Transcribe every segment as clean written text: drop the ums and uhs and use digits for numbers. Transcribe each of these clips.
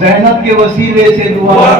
زینب کے وسیلے سے دعا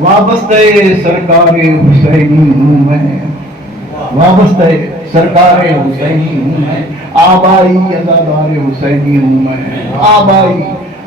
وابستہ سرکار حسینی ہوں میں، وابستہ سرکار حسینی ہوں میں، آبائی ازادار حسینی ہوں میں، آبائی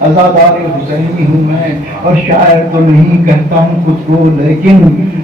ازادار حسینی ہوں میں، اور شاعر تو نہیں کہتا ہوں خود کو لیکن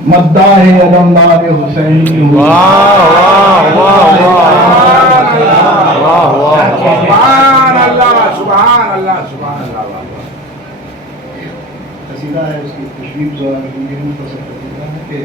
مداح علمدار حسینی ہوں۔ سبحان اللہ سبحان اللہ سبحان اللہ۔ قصیدہ ہے، اس کی تشریف جو ہے کہ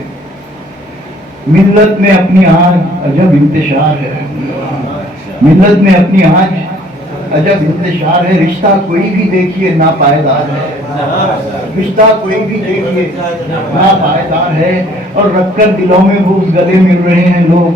ملت میں اپنی آج عجب انتشار ہے، ملت میں اپنی آج عجب انتشار ہے، رشتہ کوئی بھی دیکھیے ناپائیدار ہے، رشتہ کوئی بھی دیکھیے ناپائیدار ہے، اور رکھ کر دلوں میں بغض گلے مل رہے ہیں لوگ۔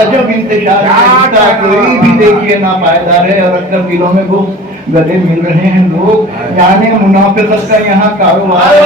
عجب انتشار ہے، رشتہ کوئی بھی دیکھیے ناپائیدار ہے، اور رکھ کر دلوں میں بغض گلے مل رہے ہیں لوگ، یعنی منافقت کا یہاں کاروبار ہے،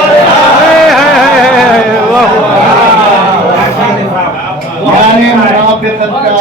یعنی منافقت کا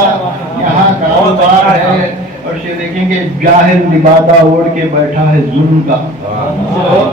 یہاں کاروبار ہے۔ اور یہ دیکھیں کہ جاہل لبادہ اوڑھ کے بیٹھا ہے ظلم کا،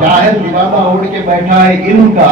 جاہل لبادہ اوڑھ کے بیٹھا ہے علم کا،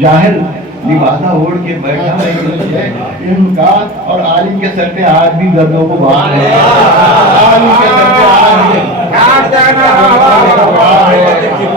جاہل لبادہ اوڑھ کے بیٹھا ہے علم کا، اور عالم کے سر پہ آج بھی گرد و غبار ہے، عالم کے سر پہ آج بھی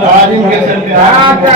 عالم کے سر پہ آج بھی،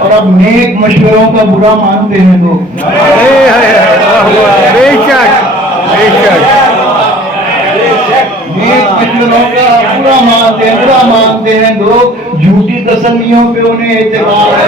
اور اب نیک مشوروں کا برا مانتے ہیں لوگ، نیک مشوروں کا برا مانتے ہیں لوگ، جھوٹی تسلیوں پہ انہیں اعتبار ہے۔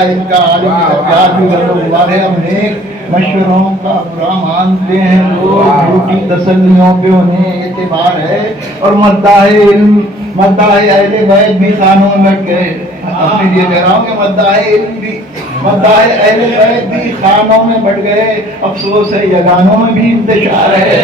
ان کا عالم پیار بھی گردوبار ہے، اب نیک مشوروں کا برا مانتے ہیں لوگ، جھوٹی تسلیوں پہ انہیں اعتبار ہے، اور مداح علم مداح اہل بیت بھی خانوں میں بیٹھ گئے، اپنے لیے کہہ رہا ہوں کہ مداح علم بھی مداح اہل بیت بھی خانوں میں بڑھ گئے، افسوس ہے یگانوں میں بھی انتشار ہے،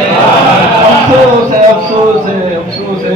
افسوس ہے افسوس ہے افسوس ہے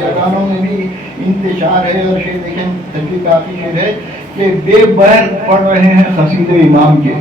یگانوں میں بھی انتشار ہے۔ اور شعر دیکھیں، تجوید کافی شعر ہے کہ بے بہر پڑھ رہے ہیں قصید امام کے،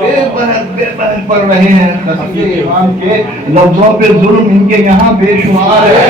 بے بہر پڑھ رہے ہیں قصید امام کے، لفظوں پہ ظلم ان کے یہاں بے شمار ہے۔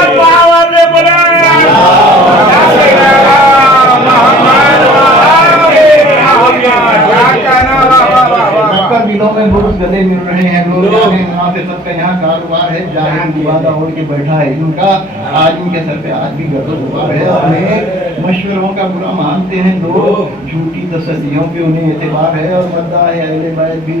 دلوں میں بغض گلے مل رہے ہیں لوگ، منافقت کا یہاں کاروبار ہے، جاہل لبادہ اوڑھ کے بیٹھا ہے ان کا، عالم کے سر پہ آج بھی گرد و غبار ہے، اور نیک مشوروں کا برا مانتے ہیں لوگ، جھوٹی تسلیوں پہ انہیں اعتبار ہے، اور مداح اہل بیت بھی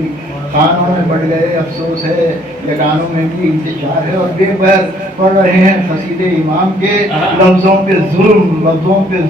خانوں میں بڑھ گئے، افسوس ہے یگانوں میں بھی انتشار ہے، اور بے بہر پڑھ رہے ہیں قصید امام کے، لفظوں پہ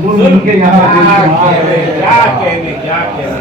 ظلم کے یہاں بے شمار ہے۔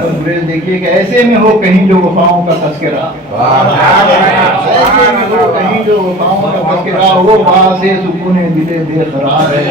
اور گریز دیکھیے کہ ایسے میں ہو کہیں جو وفاؤں کا تذکرہ، ایسے میں ہو کہیں جو وفاؤں کا تذکرہ، وہ باعث سکون دل بے قرار ہے،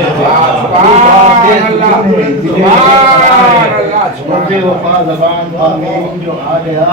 وفا زبان آمین جو آ گیا،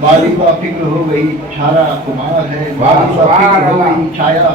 بالی کا فکر ہو گئی چھارا کمار ہے، بالی کا فکر ہو گئی چھایا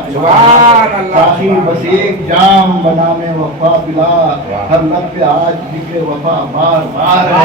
آخر بس ایک جام بنا میں وفا پلا، ہر لب پہ آج ذکر وفا بار بار ہے،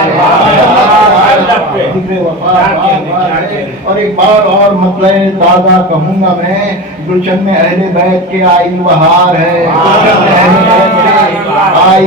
ذکر وفا بار بار ہے۔ اور ایک بار اور مطلب تازہ کہوں گا میں، گلشن میں اہل بیت کے آئین بہار ہے، گلشن میں اہل بیت کے آئین بہار ہے۔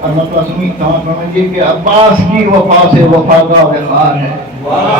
اور مطلب سنی سمجھیے کہ عباس کی وفا سے وفا کا وقار ہے،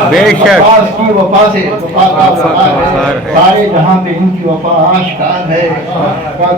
بے شک عباس کی وفا سے وفا کا وقار ہے، سارے جہاں پہ ان کی وفا آشکار ہے۔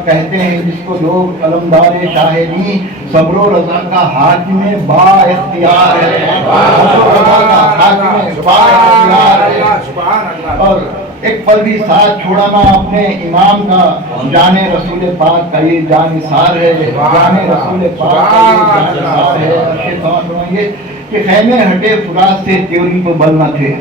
کہتے ہیں جس کو لوگ علمدار شاہدی صبر و رضا کا حاکم با اختیار ہے، صبر و رضا کا حاکم با اختیار ہے۔ اور ایک پل بھی ساتھ چھوڑانا اپنے امام کا، جانے رسول پاک کا یہ جانثار ہے، جانے رسول پاک کا یہ جانثار ہے۔ فرمائیے کہ خیمے ہٹے فرات سے تیوری پر بل نہ تھے،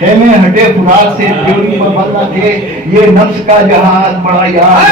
خیمے ہٹے فرات سے تیوری پر بل نہ تھے، یہ نفس کا جہاز بڑا یاد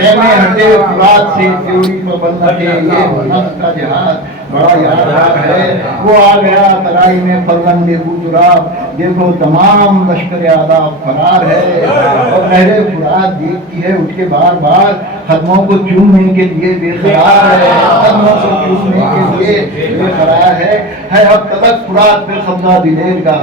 خیمے ہٹے فرات سے تیوری پر بل نہ تھے، یہ نفس کا جہاز بڑا یادگار ہے۔ وہ آ گیا ترائی میں فرزند بوجراب، دیکھو تمام لشکر آداب فرار ہے، اور نہر فرات دیکھتی ہے اٹھ کے بار بار، قدموں کو چومنے کے لیے بے قرار ہے، قدموں کو چومنے کے لیے بے قرار ہے۔ اب تلک فرات پہ قبضہ دلیر کا،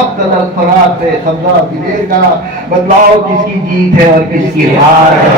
اب تلک فرات پہ قبضہ دلیر کا، بتلاؤ کس کی جیت ہے اور کس کی ہار ہے۔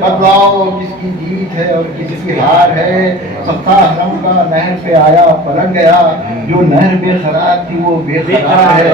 بدلاؤ کس کی جیت ہے اور کس کی ہار ہے۔ سفا حرم کا نہر پہ آیا پلٹ گیا، جو نہر بے قرار تھی وہ بے قرار ہے،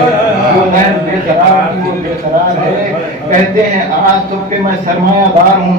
جو نہر بے قرار تھی وہ بے قرار ہے۔ کہتے ہیں آج تو کہ میں سرمایہ دار ہوں،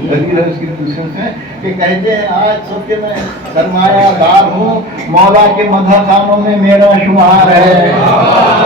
دلیل ہے اس کی دوسرے سے کہ کہتے ہیں آج سب کے میں سرمایہ دار ہوں، مولا کے مدح خانوں میں میرا شمار ہے،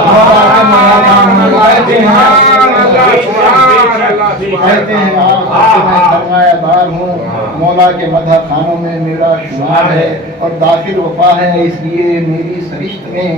مولا کے مدح خانوں میں کہتے ہیں آج میں سرمایہ دار ہوں، مولا کے مدح خانوں میں میرا شمار ہے، اور داخل وفا ہے اس لیے میری سرشت میں،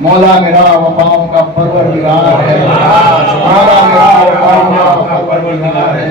مولا میرا وفاؤں کا پروردگار ہے، مولا میرا وفاؤں کا پروردگار ہے۔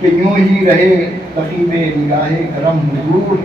کہ یوں ہی رہے تقیب نگاہ کرم حضور،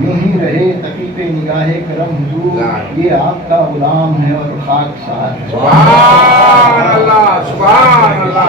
یوں ہی رہے تقیب نگاہ کرم حضور، یہ آپ کا غلام ہے اور خاکسار ہے۔ سبحان اللہ، سبحان اللہ۔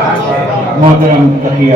محترم تقی